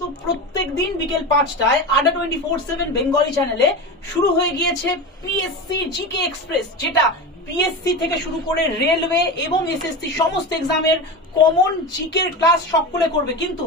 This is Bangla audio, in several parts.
কিন্তু প্রত্যেকদিন বিকেল 5টায় আড্ডা 24/7 বেঙ্গলি চ্যানেলে শুরু হয়ে গিয়েছে পিএসসি জিকে এক্সপ্রেস, যেটা পিএসসি থেকে শুরু করে রেলওয়ে এবং এসএসসি সমস্ত এক্সামের কমন জিকের ক্লাস সকলে করবে। কিন্তু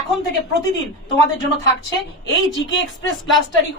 এখন থেকে প্রতিদিন তোমাদের জন্য থাকছে এই জিকে এক্সপ্রেস ক্লাসটারই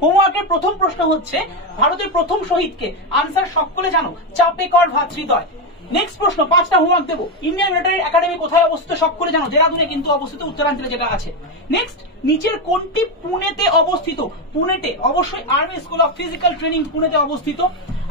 হোমওয়ার্কের প্রথম প্রশ্ন হচ্ছে ভারতের প্রথম শহীদকে। আনসার সকলে জানো, চাপেকর ভ্রাতৃদ্বয়। নেক্সট প্রশ্ন, 5টা হোমওয়ার্ক দেবো। ইন্ডিয়ান মিলিটারি একাডেমি কোথায় অবস্থিত সকলে জানো, দেরাদুনে কিন্তু অবস্থিত, উত্তরাঞ্চলে যেটা আছে। নেক্সট, নিচের কোনটি পুনেতে অবস্থিত? পুনেতে অবশ্যই army school of physical training পুনেতে অবস্থিত।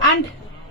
অ্যান্ড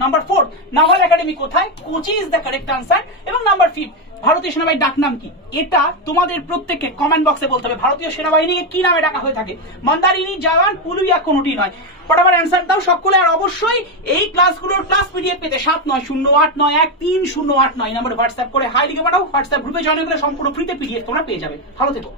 নাম্বার 4, নাভাল একাডেমি কোথায়? Kochi is the correct answer. এবং নাম্বার 5, ভারতীয় সেনাবাহিনীর ডাকনাম কি? এটা তোমাদের প্রত্যেককে কমেন্ট বক্সে বলতে হবে। ভারতীয় সেনাবাহিনীকে কি নামে ডাকা হয়ে থাকে? মন্দারিনী, জওয়ান, পুলুইয়া কোনটি নয়। ফটাফট অ্যান্সার দাও সকলে। আর অবশ্যই এই ক্লাসগুলোর ক্লাস পিডিএফ পেতে 7908913089 নাম্বারে হোয়াটসঅ্যাপ করে হাই লিখে পাঠাও। হোয়াটসঅ্যাপ গ্রুপে জয়েন করে সম্পূর্ণ ফ্রিতে পিডিএফ তোমরা পেয়ে যাবে। ভালো থেকো।